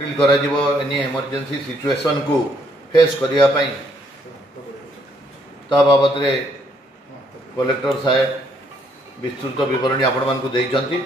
Drill करा जिवो any emergency situation को फेस करिया पई ता बाबत रे कलेक्टर साहेब विस्तृत विवरणी आपण मान को देइचंती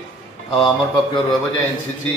आमर पक्ष रहबो जे एनसीसी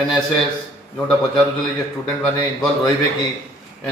एनएसएस जोटा पचारुले जे स्टूडेंट माने इन्वॉल्व रहिबे कि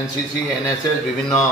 एनसीसी एनएसएस विभिन्न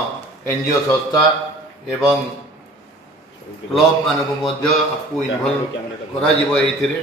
एनजीओ संस्था एवं क्लब मान को मध्य आपको इन्वॉल्व करा जिवो एथिरे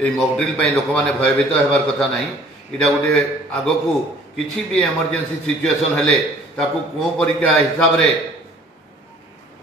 ए मॉक ड्रिल पई लोक माने भयभीत हेबार कथा नहीं इटा गोटे आग को किसी भी इमरजेंसी सिचुएशन हेले ताकू को परीक्षा हिसाब रे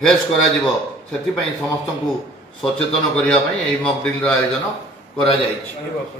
फेस करा जिवो सेति पई समस्त को सचेतन करिया पई एही मॉक ड्रिल रा आयोजन करा जायछि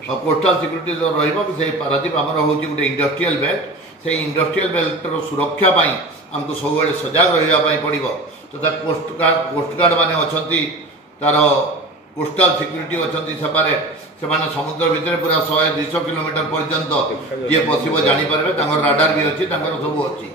और पोस्टल सिक्युरिटी जो रहइबो कि से पारादीप हमर होछि गोटे इंडस्ट्रियल बेल्ट से इंडस्ट्रियल बेल्ट रो सुरक्षा पई हमको सब बेले सजग रहिया पई पड़िबो तथा कोस्ट गार्ड माने अछंती तार कोस्टल सिक्युरिटी अछंती सेपारेट से माने समुद्र भितर पूरा 100-200 किलोमीटर पर्यंत जे पसिबो जानि परबे तांगर राडार भी अछि तांगर सब अछि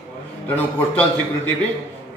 तेणु कोस्टल सिक्युरिटी भी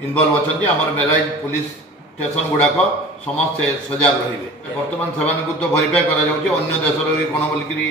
इन्वॉल्व अछंती हमर मेराइज पुलिस स्टेशन गुडाक समस्त सजग रहिबे वर्तमान सेवान को तो वेरीफाई करा जाउछि अन्य देश रो भी कोन बोलकरी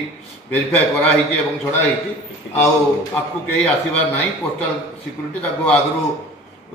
वेरीफाई करा हिछि एवं छडा हिछि आ आपको केही आसीबार नाही कोस्टल सिक्युरिटी ताको आगरु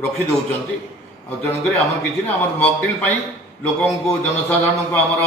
रखि दउचंती आ तेणु करी हमर किछि नै हमर मॉक ड्रिल पई लोकन को जनसाधारण को हमर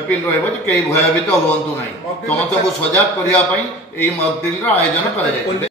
अपील रहिबो जे केही भयभीत होवंतु नाही समस्त को सजग करिया पई एही मॉक ड्रिल रो आयोजन करा जाय।